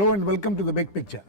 Hello and welcome to the big picture.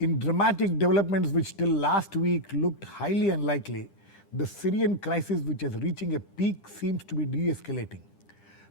In dramatic developments which till last week looked highly unlikely, the Syrian crisis, which is reaching a peak, seems to be de-escalating.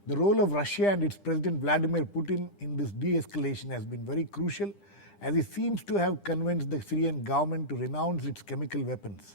The role of Russia and its President Vladimir Putin in this de-escalation has been very crucial, as he seems to have convinced the Syrian government to renounce its chemical weapons.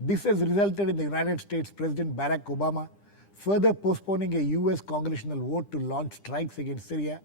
This has resulted in the United States President Barack Obama further postponing a US congressional vote to launch strikes against Syria,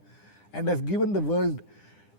and has given the world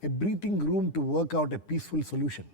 a breathing room to work out a peaceful solution.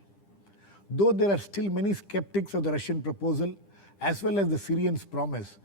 Though there are still many skeptics of the Russian proposal as well as the Syrians' promise,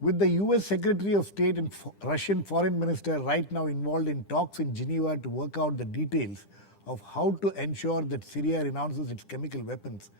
with the US Secretary of State and Russian Foreign Minister right now involved in talks in Geneva to work out the details of how to ensure that Syria renounces its chemical weapons,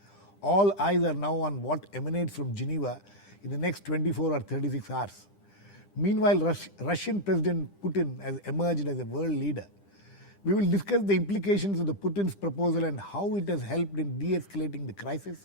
all eyes are now on what emanates from Geneva in the next 24 or 36 hours. Meanwhile, Russian President Putin has emerged as a world leader. We will discuss the implications of the Putin's proposal and how it has helped in de-escalating the crisis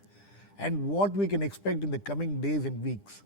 and what we can expect in the coming days and weeks.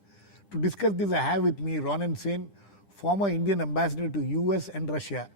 To discuss this, I have with me Ronen, former Indian ambassador to US and Russia,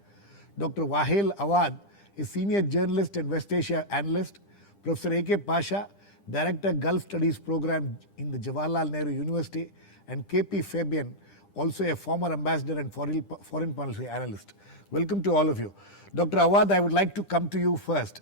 Dr.Waiel Awwad, a senior journalist and West Asia analyst, Professor A.K. Pasha, Director Gulf Studies Program in the Jawaharlal Nehru University, and K.P. Fabian, also a former ambassador and foreign policy analyst. Welcome to all of you. Dr. Awwad, I would like to come to you first.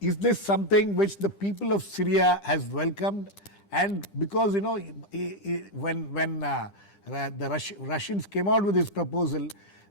Is this something which the people of Syria has welcomed? And because, when the Russians came out with this proposal,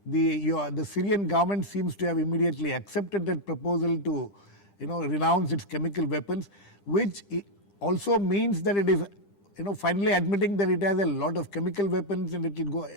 the Syrian government seems to have immediately accepted that proposal to, renounce its chemical weapons, which also means that it is, finally admitting that it has a lot of chemical weapons and it will go.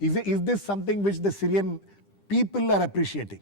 Is this something which the Syrian people are appreciating?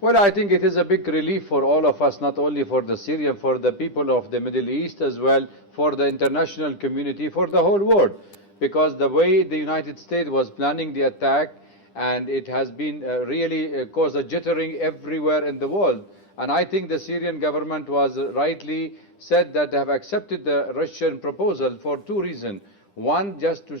Well, I think it is a big relief for all of us, not only for the Syria, for the people of the Middle East as well, for the international community, for the whole world. Because the way the United States was planning the attack, and it has been really caused a jittering everywhere in the world. And I think the Syrian government was rightly said that they have accepted the Russian proposal for two reasons. One, just to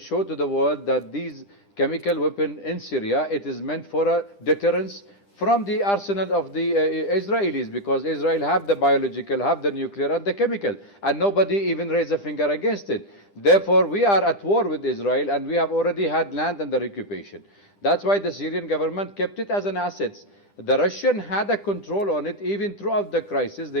show to the world that these chemical weapons in Syria, it is meant for a deterrence from the arsenal of the Israelis, because Israel have the biological, have the nuclear, and the chemical, and nobody even raised a finger against it. Therefore, we are at war with Israel, and we have already had land under occupation. That's why the Syrian government kept it as an asset. The Russian had a control on it even throughout the crisis. The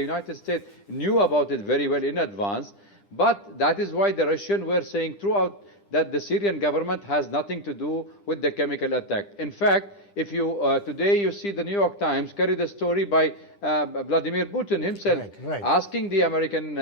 United States knew about it very well in advance, but that is why the Russians were saying throughout that the Syrian government has nothing to do with the chemical attack. In fact, if you today you see the New York Times carried a story by Vladimir Putin himself, asking the American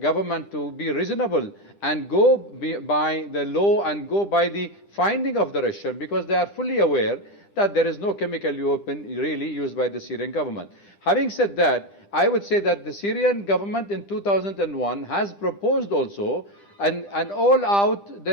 government to be reasonable and go by the law and go by the finding of the Russia, because they are fully aware that there is no chemical weapon really used by the Syrian government. Having said that, I would say that the Syrian government in 2001 has proposed also an all-out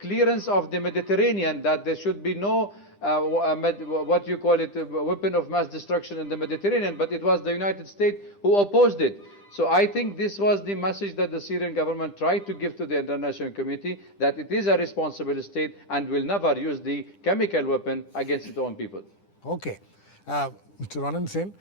clearance of the Mediterranean, that there should be no what you call it, weapon of mass destruction in the Mediterranean, but it was the United States who opposed it. So I think this was the message that the Syrian government tried to give to the international community, that it is a responsible state and will never use the chemical weapon against its own people. Okay. Mr. Ronen,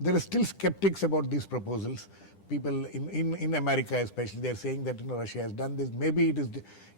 there are still skeptics about these proposals. People in America especially, they're saying that Russia has done this. Maybe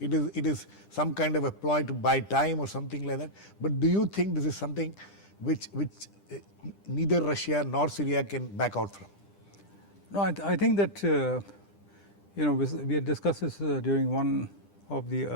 it is some kind of a ploy to buy time or something like that. But do you think this is something which neither Russia nor Syria can back out from? No, I think that we had discussed this during one of your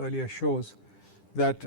earlier shows, that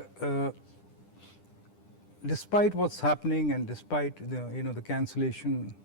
despite what's happening and despite the cancellation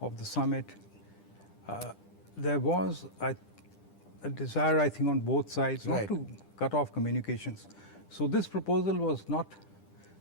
of the summit, there was a desire, I think, on both sides not to cut off communications. So this proposal was not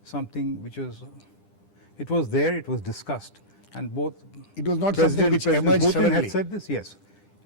something which was, it was there, it was discussed, and both. It was not something which emerged Putin suddenly. had said this, yes,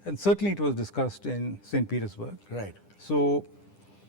and certainly it was discussed in St. Petersburg. Right. So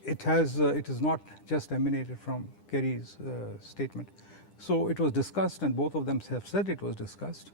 it is not just emanated from Kerry's statement. So it was discussed, and both of them have said it was discussed.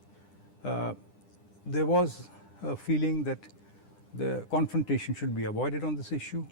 There was a feeling that the confrontation should be avoided on this issue,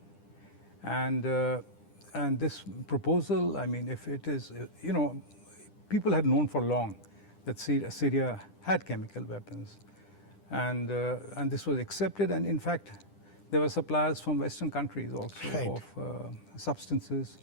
And this proposal, I mean, if it is, people had known for long that Syria had chemical weapons, and this was accepted. And in fact, there were suppliers from Western countries also Right. of substances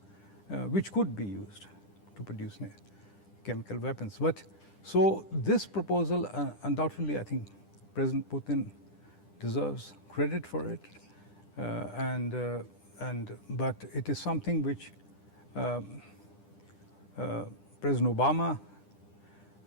which could be used to produce chemical weapons. But so this proposal, undoubtedly, I think President Putin deserves credit for it, but it is something which President Obama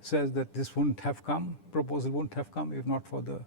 says that this wouldn't have come, proposal wouldn't have come if not for the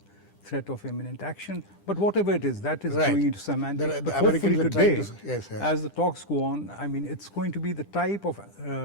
threat of imminent action. But whatever it is, that is Right. going into semantics. The But Americans hopefully are trying today, to- yes, yes. as the talks go on, I mean, it's going to be the type of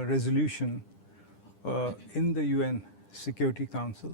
resolution in the UN Security Council,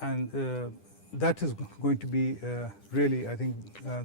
and that is going to be really, I think,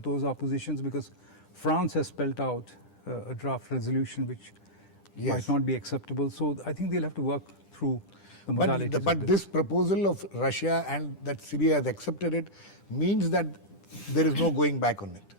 those are positions, because France has spelled out a draft resolution which Yes. might not be acceptable. So I think they'll have to work through the modalities. of But this proposal of Russia and that Syria has accepted it means that there is no going back on it.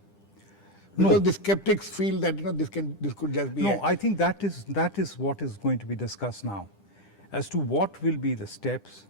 No. Because the skeptics feel that this could just be. No, I think that is what is going to be discussed now, as to what will be the steps,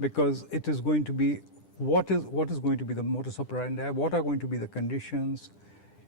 because it is going to be what is going to be the modus operandi, what are going to be the conditions.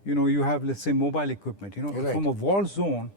You have, let's say, mobile equipment. Right. From a war zone,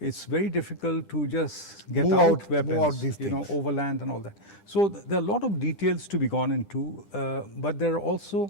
it's very difficult to just get Move out out weapons, these things. overland and all that. So there are a lot of details to be gone into, but there are also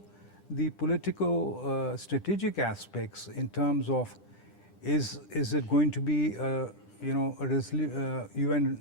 the political, strategic aspects in terms of is it going to be a UN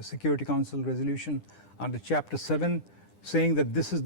Security Council resolution under Chapter 7 saying that this is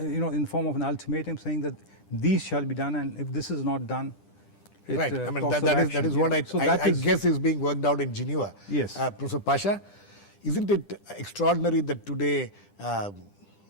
in form of an ultimatum saying that these shall be done, and if this is not done, it Right. I mean, talks of that action. is what So I that is- guess is being worked out in Geneva. Yes. Professor Pasha, isn't it extraordinary that today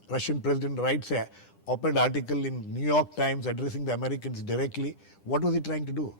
Russian President writes a op-ed article in New York Times addressing the Americans directly? What was he trying to do?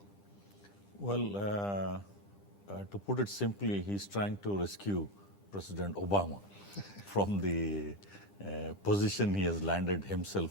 Well, to put it simply, he's trying to rescue President Obama from the position he has landed himself.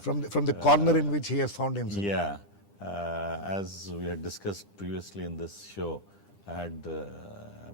From the corner in which he has found himself. Yeah, as we had discussed previously in this show, I had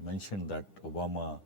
mentioned that Obama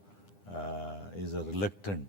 is a reluctant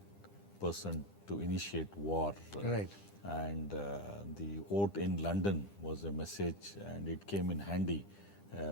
person to initiate war. Right. And the vote in London was a message, and it came in handy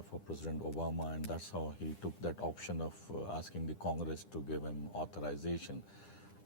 for President Obama, and that's how he took that option of asking the Congress to give him authorization.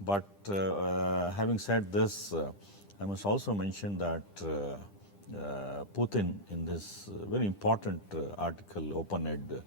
But having said this, I must also mention that Putin, in this very important article, open-ed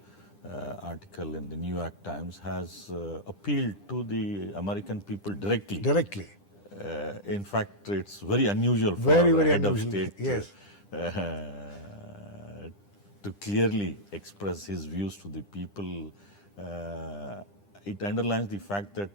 article in the New York Times, has appealed to the American people directly. Directly. In fact, it's very unusual for Very, a very head of unusual. state Yes. to clearly express his views to the people. It underlines the fact that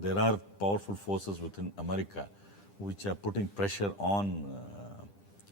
there are powerful forces within America which are putting pressure on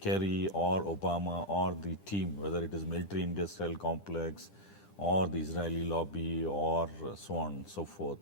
Kerry or Obama or the team, whether it is military-industrial complex or the Israeli lobby or so on and so forth.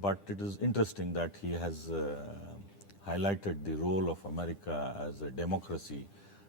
But it is interesting that he has highlighted the role of America as a democracy,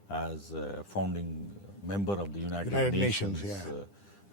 as a founding member of the United Nations, yeah.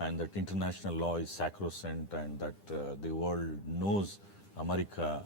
and that international law is sacrosanct, and that the world knows America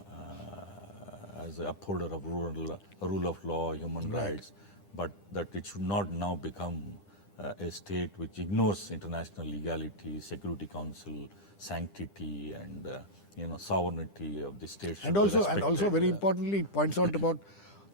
as an upholder of rule of law, human rights, but that it should not now become a state which ignores international legality, Security Council sanctity, and sovereignty of the states. And also very importantly, it points out about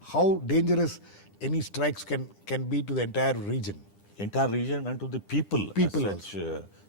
how dangerous any strikes can be to the entire region. Entire region and to the people. People as such,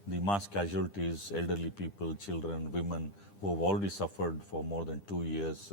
the mass casualties, elderly people, children, women who have already suffered for more than 2 years.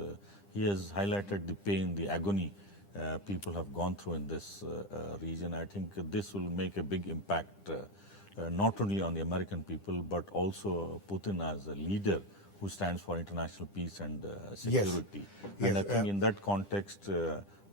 He has highlighted the pain, the agony people have gone through in this region. I think this will make a big impact, not only on the American people, but also Putin as a leader who stands for international peace and security. And Yes. I think in that context,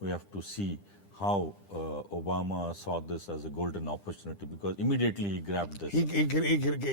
we have to see how Obama saw this as a golden opportunity, because immediately he grabbed this. He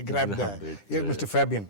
grabbed that. it. Yeah, Mr. Fabian.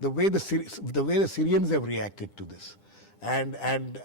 The way the Syrians have reacted to this, and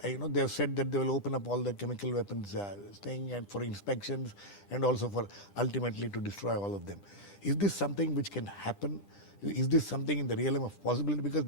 they have said that they will open up all the chemical weapons thing and for inspections and also for ultimately to destroy all of them. Is this something which can happen? Is this something in the realm of possibility? Because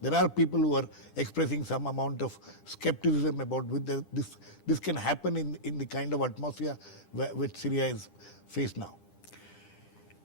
there are people who are expressing some amount of skepticism about whether this can happen in the kind of atmosphere which Syria is faced now.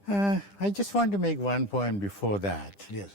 I just want to make one point before that. Yes.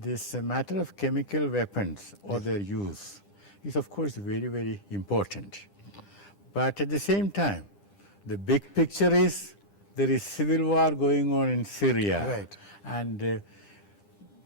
This matter of chemical weapons or their use is, of course, very, very important. But at the same time, the big picture is there is civil war going on in Syria. Right. And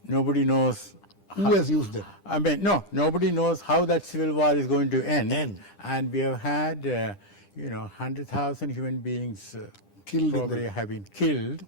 nobody knows Who has used them? I mean, no, nobody knows how that civil war is going to end. And we have had, 100,000 human beings probably have been killed,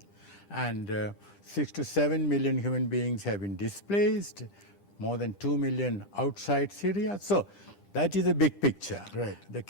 and 6 to 7 million human beings have been displaced, more than 2 million outside Syria. So that is the big picture. Right. The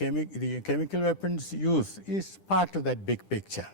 chemical weapons use is part of that big picture.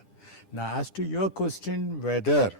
Now, as to your question, whether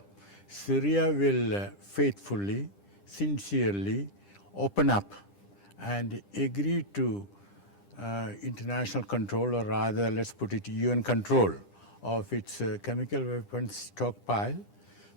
Syria will faithfully, sincerely open up and agree to international control, or rather, let's put it, UN control of its chemical weapons stockpile,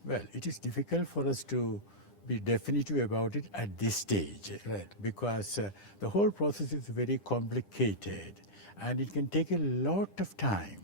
well, it is difficult for us to be definitive about it at this stage. Right. Because the whole process is very complicated and it can take a lot of time,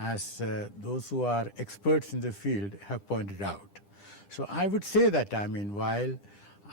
as those who are experts in the field have pointed out. So I would say that, while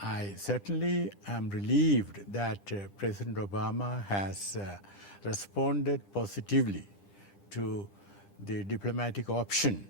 I certainly am relieved that President Obama has responded positively to the diplomatic option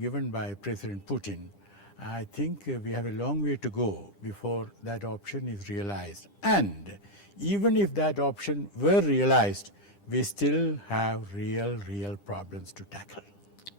given by President Putin, I think we have a long way to go before that option is realized. And even if that option were realized, we still have real problems to tackle.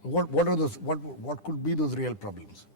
What are those? What could be those real problems?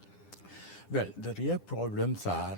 Well, the real problems are,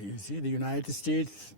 you see, the United States,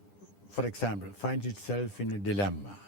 for example, finds itself in a dilemma.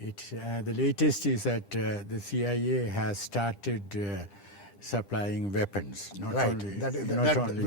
The latest is that the CIA has started supplying weapons. Not Right. only,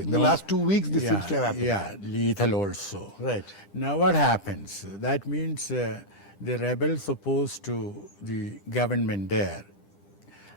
In the last 2 weeks, this seems to have happened. Yeah, lethal also. Right. Now what happens? That means the rebels opposed to the government there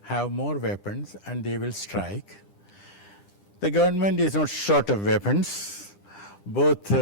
have more weapons and they will strike. The government is not short of weapons. Both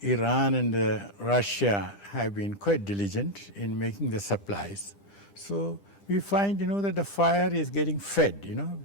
Iran and Russia have been quite diligent in making the supplies. So we find, that the fire is getting fed,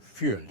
fuel,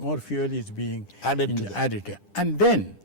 more fuel is being added to. And then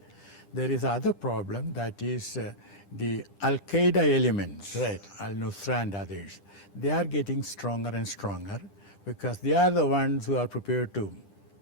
there is other problem, that is the Al-Qaeda elements, Right. Al-Nusra and others. They are getting stronger and stronger because they are the ones who are prepared to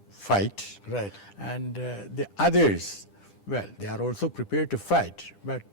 fight. Right. And the others, well, they are also prepared to fight, but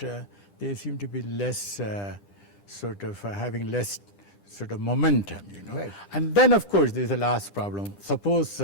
they seem to be less having less momentum, Right. And then, of course, there's a last problem. Suppose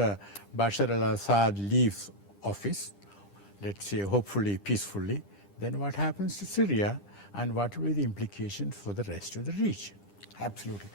Bashar al-Assad leaves office, let's say hopefully peacefully, then what happens to Syria and what will be the implications for the rest of the region? Absolutely.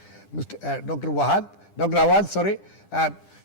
Dr. Awwad, sorry.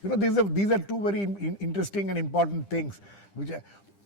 These are two very interesting and important things.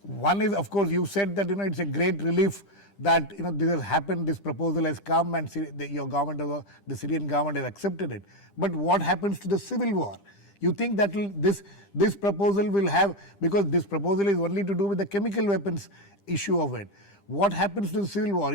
One is, of course, you said that it's a great relief that this has happened, this proposal has come, and your government, the Syrian government, has accepted it. But what happens to the civil war? You think that this proposal will have, because this proposal is only to do with the chemical weapons issue of it. What happens to the civil war?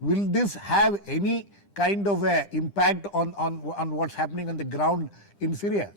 Will this have any kind of a impact on what's happening on the ground in Syria?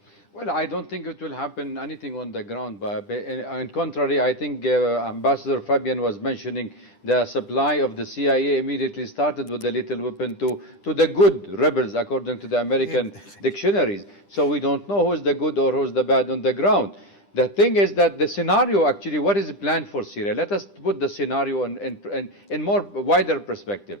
Well, I don't think it will happen anything on the ground. But on contrary, I think Ambassador Fabian was mentioning the supply of the CIA immediately started with the lethal weapon to the good rebels, according to the American dictionaries. So we don't know who's the good or who's the bad on the ground. The thing is that the scenario, actually, what is planned for Syria? Let us put the scenario in more wider perspective.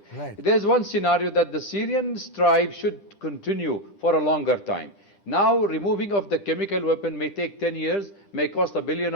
Right. There's one scenario that the Syrian strife should continue for a longer time. Now, removing of the chemical weapon may take 10 years, may cost $1 billion.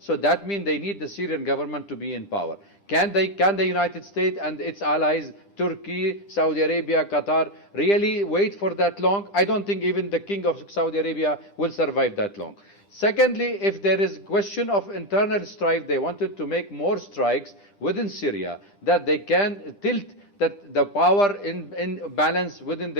So that means they need the Syrian government to be in power. Can the United States and its allies, Turkey, Saudi Arabia, Qatar, really wait for that long? I don't think even the king of Saudi Arabia will survive that long. Secondly, if there is question of internal strife, they wanted to make more strikes within Syria, that they can tilt that the power in balance within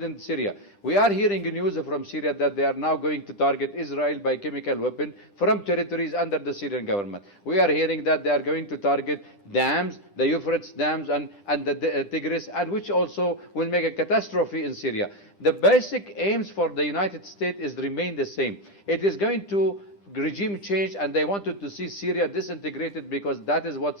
Syria. We are hearing news from Syria that they are now going to target Israel by chemical weapon from territories under the Syrian government. We are hearing that they are going to target dams, the Euphrates dams and the Tigris, and which also will make a catastrophe in Syria. The basic aims for the United States is remain the same. It is going to regime change, and they wanted to see Syria disintegrated because that is what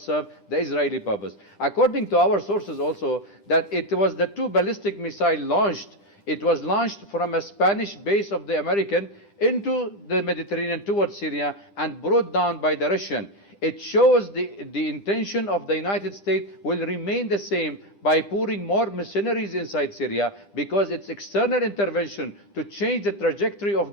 served the Israeli purpose. According to our sources also, that it was the 2 ballistic missile launched. It was launched from a Spanish base of the American into the Mediterranean towards Syria and brought down by the Russian. It shows the intention of the United States will remain the same by pouring more mercenaries inside Syria, because its external intervention to change the trajectory of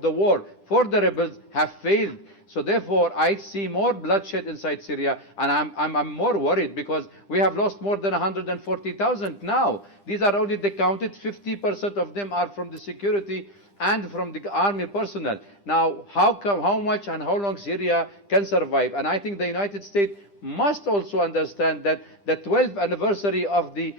the war for the rebels have failed. So therefore, I see more bloodshed inside Syria, and I'm more worried because we have lost more than 140,000 now. These are only the counted, 50% of them are from the security and from the army personnel. Now, how much and how long Syria can survive? And I think the United States must also understand that the 12th anniversary of the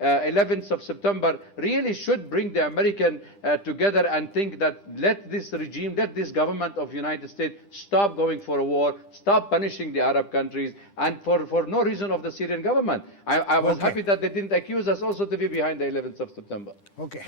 11th of September really should bring the American together and think that let this regime, let this government of United States stop going for a war, stop punishing the Arab countries, and for no reason of the Syrian government. I was happy that they didn't accuse us also to be behind the 11th of September. Okay.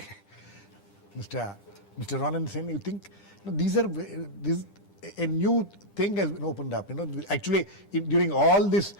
Mr. Ronen, you think these are a new thing has been opened up. Actually, during all this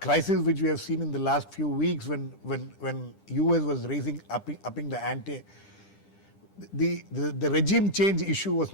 crisis which we have seen in the last few weeks, when US was upping the ante, the regime change issue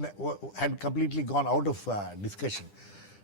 had completely gone out of discussion.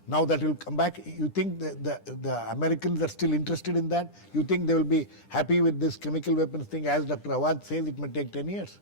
Now that will come back, you think the Americans are still interested in that? You think they will be happy with this chemical weapons thing? As Dr. Awwad says, it may take 10 years.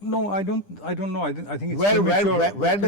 No, I don't know. I think it's where does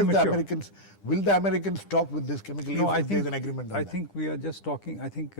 the Americans, will the Americans stop with this chemical? No, I think an agreement on I that? think we are just talking. I think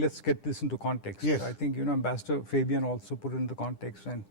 let's get this into context. Yes. I think Ambassador Fabian also put it into context, and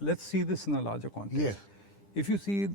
let's see this in a larger context. Yes. If you see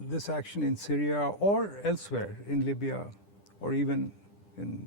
this action in Syria or elsewhere in Libya, or even in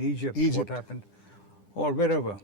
Egypt, what happened, or wherever,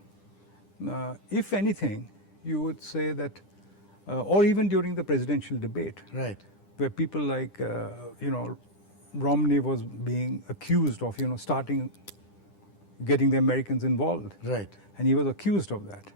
if anything, you would say that. Or even during the presidential debate, right, where people like, Romney was being accused of, getting the Americans involved. right, And he was accused of that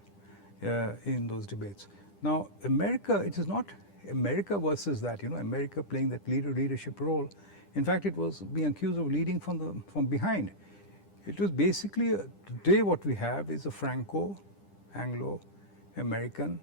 in those debates. Now, America, it is not America versus that, America playing that leadership role. In fact, it was being accused of leading from behind. It was basically, today what we have is a Franco-Anglo-American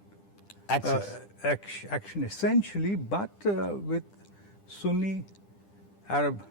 action essentially, but with Sunni Arab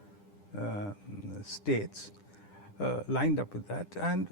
states lined up with that, and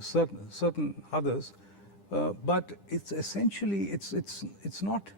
certain others. But it's essentially it's not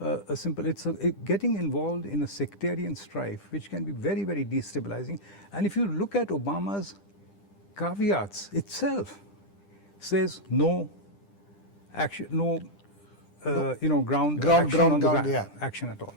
a simple. It's getting involved in a sectarian strife, which can be very, very destabilizing. And if you look at Obama's caveats itself, says no action, no. Ground action at all.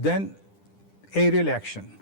Then aerial action,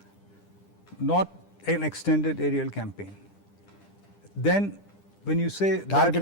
not an extended aerial campaign. Then when you say that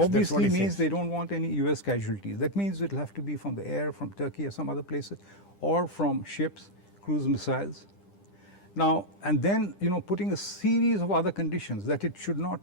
obviously means they don't want any US casualties. That means it'll have to be from the air, from Turkey or some other places, or from ships, cruise missiles. Now, and then, putting a series of other conditions that it should not,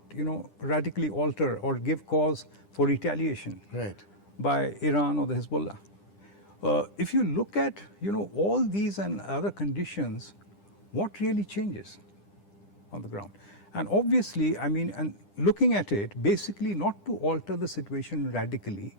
radically alter or give cause for retaliation. Right. By Iran or the Hezbollah. If you look at, all these and other conditions, what really changes on the ground? And obviously, and looking at it, basically not to alter the situation radically,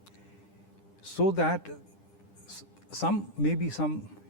so that maybe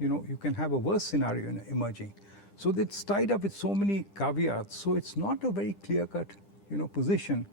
you can have a worse scenario emerging. So it's tied up with so many caveats, so it's not a very clear-cut, position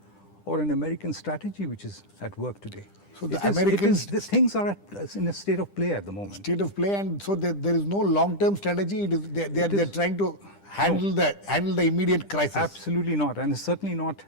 or an American strategy which is at work today. So the Americans, things are in a state of play at the moment. State of play, and so there is no long-term strategy. They're trying to handle the immediate crisis. Absolutely not, and it's certainly not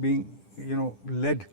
being led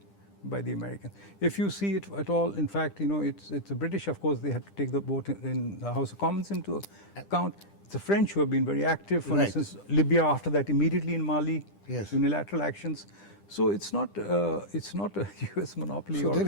by the Americans. If you see it at all, in fact, it's the British, of course, they had to take the vote in the House of Commons into account. It's the French who have been very active. For instance, Libya, after that, immediately in Mali, unilateral actions. So it's not a U.S. monopoly. So or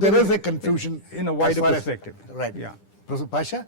there is a confusion in a wider as far perspective. Right. Yeah. Professor Pasha,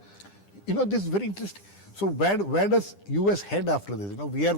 this is very interesting. So where does U.S. head after this? We are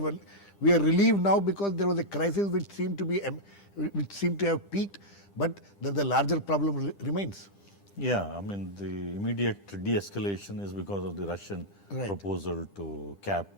relieved now because there was a crisis which seemed to have peaked, but the larger problem remains. Yeah, I mean, the immediate de-escalation is because of the Russian proposal to cap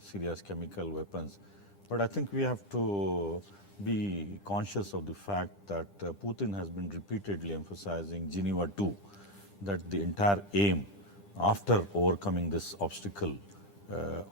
Syria's chemical weapons. But I think we have to be conscious of the fact that Putin has been repeatedly emphasizing Geneva II, that the entire aim after overcoming this obstacle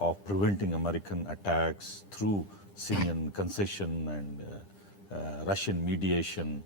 of preventing American attacks through Syrian concession and Russian mediation,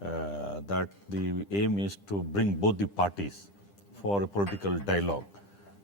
that the aim is to bring both the parties for a political dialogue,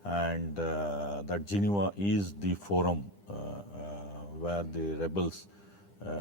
and that Geneva is the forum where the rebels,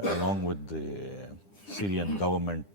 along with the Syrian government,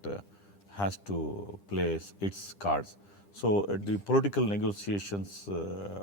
has to place its cards. So the political negotiations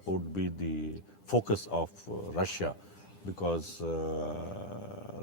would be the focus of Russia, because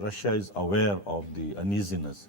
Russia is aware of the uneasiness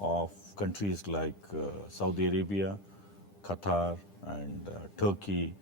of countries like Saudi Arabia, Qatar, and Turkey,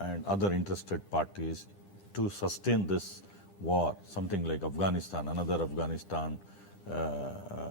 and other interested parties to sustain this war, something like Afghanistan, another Afghanistan,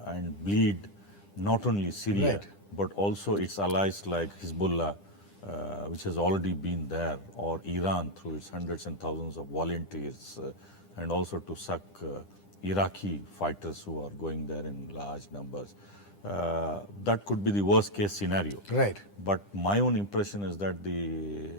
and bleed not only Syria, but also its allies like Hezbollah, which has already been there, or Iran through its hundreds and thousands of volunteers, and also to suck Iraqi fighters who are going there in large numbers. That could be the worst case scenario. Right. But my own impression is that the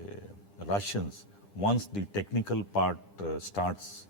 Russians, once the technical part starts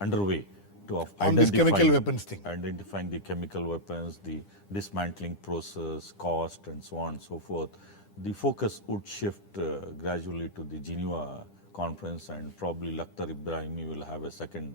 underway to identifying the chemical weapons, the dismantling process, cost, and so on and so forth, the focus would shift gradually to the Geneva conference, and probably Lakhdar Ibrahimi will have a second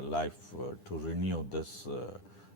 life to renew this.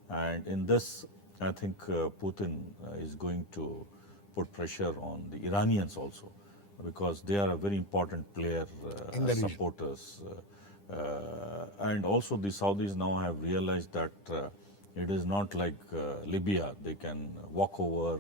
And in this, I think Putin is going to put pressure on the Iranians also, because they are a very important player as supporters. And also the Saudis now have realized that it is not like Libya. They can walk over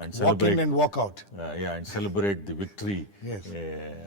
and celebrate. Walk in and walk out. And celebrate the victory Yes.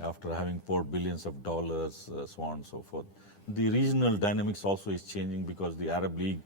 after having poured billions of dollars, so on and so forth. The regional dynamics also is changing, because the Arab League,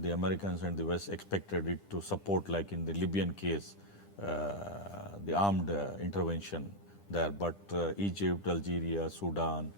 the Americans and the West expected it to support, like in the Libyan case, the armed intervention there. But Egypt, Algeria, Sudan,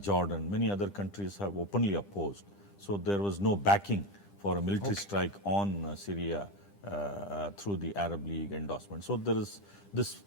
Jordan, many other countries have openly opposed. So there was no backing for a military strike on Syria through the Arab League endorsement. So there is this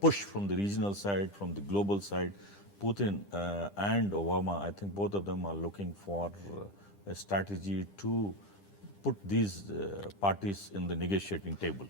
push from the regional side, from the global side. Putin and Obama, I think both of them are looking for a strategy to put these parties in the negotiating table.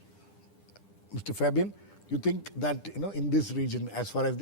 Mr. Fabian, you think that in this region, as far as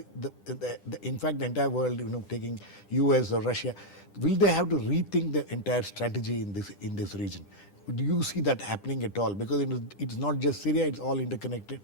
in fact the entire world, taking US or Russia, will they have to rethink the entire strategy in this region? Do you see that happening at all? Because it's not just Syria; it's all interconnected.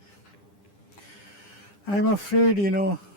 I'm afraid,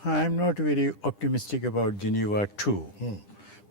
I'm not very optimistic about Geneva too,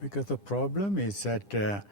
because the problem is that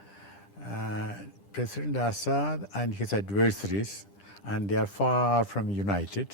President Assad and his adversaries, and they are far from united,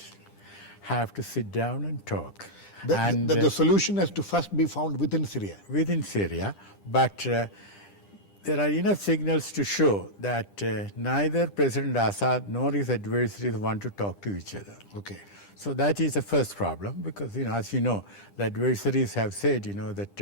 have to sit down and talk. The solution has to first be found within Syria. Within Syria, but there are enough signals to show that neither President Assad nor his adversaries want to talk to each other. Okay. So that is the first problem, because as you know, the adversaries have said that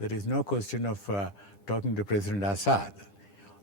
there is no question of talking to President Assad,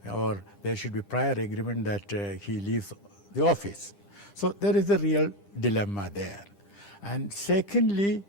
or there should be prior agreement that he leaves the office. So there is a real dilemma there. And secondly,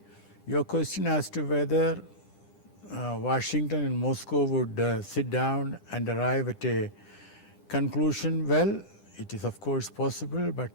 your question as to whether Washington and Moscow would sit down and arrive at a conclusion, well, it is of course possible, but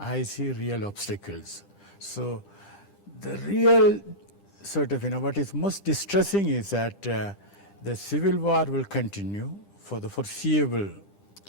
I see real obstacles. So the real sort of, what is most distressing is that the civil war will continue for the foreseeable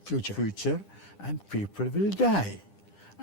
Future. and people will die.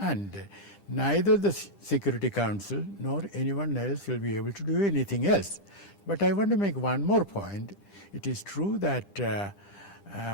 And neither the Security Council nor anyone else will be able to do anything else. But I want to make one more point. It is true that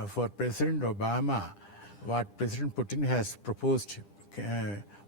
for President Obama, what President Putin has proposed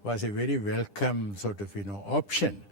was a very welcome sort of, option.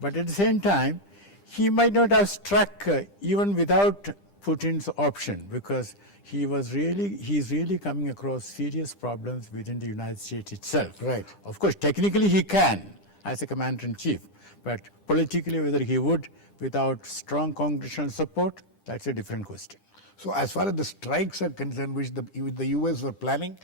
But at the same time, he might not have struck even without Putin's option, because he's really coming across serious problems within the United States itself. Right. Of course, technically he can as a commander-in-chief, but politically whether he would without strong congressional support, that's a different question. So as far as the strikes are concerned, which the US were planning,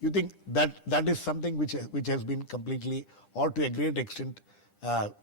you think that is something which has been completely, or to a great extent,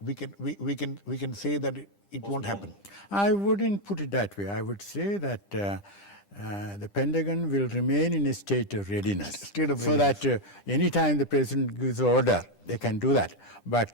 we can say that it won't happen? I wouldn't put it that way. I would say that the Pentagon will remain in a state of readiness. So that anytime the president gives an order, they can do that. But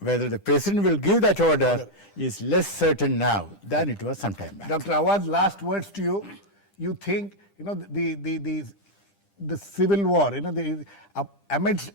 whether the president will give that order is less certain now than it was some time back. Dr. Awwad, last words to you. You think, the civil war, amidst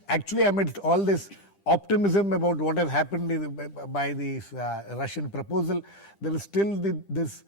all this optimism about what has happened by this Russian proposal, there is still this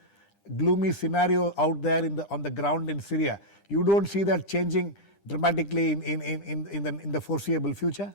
gloomy scenario out there on the ground in Syria. You don't see that changing dramatically in the foreseeable future?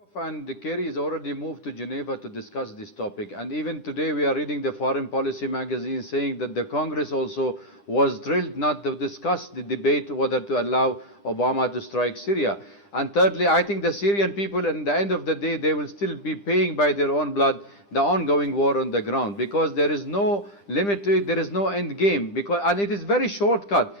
And Kerry has already moved to Geneva to discuss this topic. And even today we are reading the Foreign Policy magazine saying that the Congress also was drilled not to discuss the debate whether to allow Obama to strike Syria. And thirdly, I think the Syrian people, at the end of the day, they will still be paying by their own blood the ongoing war on the ground, because there is no limit to it, there is no end game, and it is very shortcut.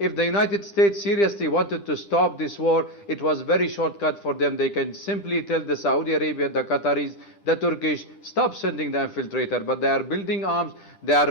If the United States seriously wanted to stop this war, it was very shortcut for them. They can simply tell the Saudi Arabia, the Qataris, the Turkish, stop sending the infiltrator, but they are building arms, they are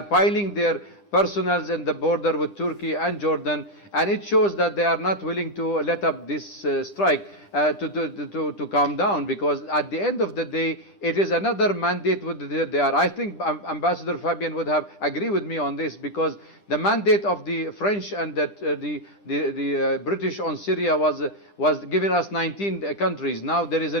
piling their personnel in the border with Turkey and Jordan, and it shows that they are not willing to let up this strike to calm down, because at the end of the day, it is another mandate. I think Ambassador Fabian would have agreed with me on this, because the mandate of the French and the British on Syria was giving us 19 countries. Now there is a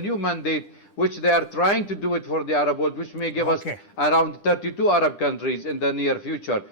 new mandate which they are trying to do it for the Arab world, which may give us around 32 Arab countries in the near future.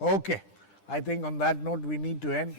Okay. I think on that note we need to end.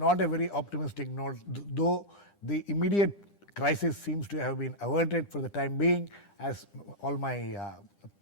Not a very optimistic note, though the immediate crisis seems to have been averted for the time being, as all my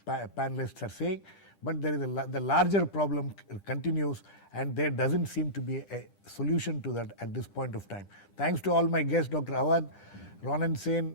panelists are saying. But there is the larger problem continues, and there doesn't seem to be a solution to that at this point of time. Thanks to all my guests, Dr. Awwad, Ronen Sen,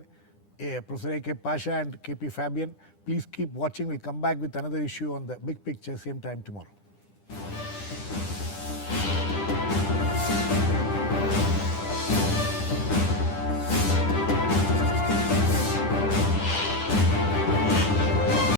Professor A.K. Pasha, and K.P. Fabian. Please keep watching. We'll come back with another issue on the big picture, same time tomorrow.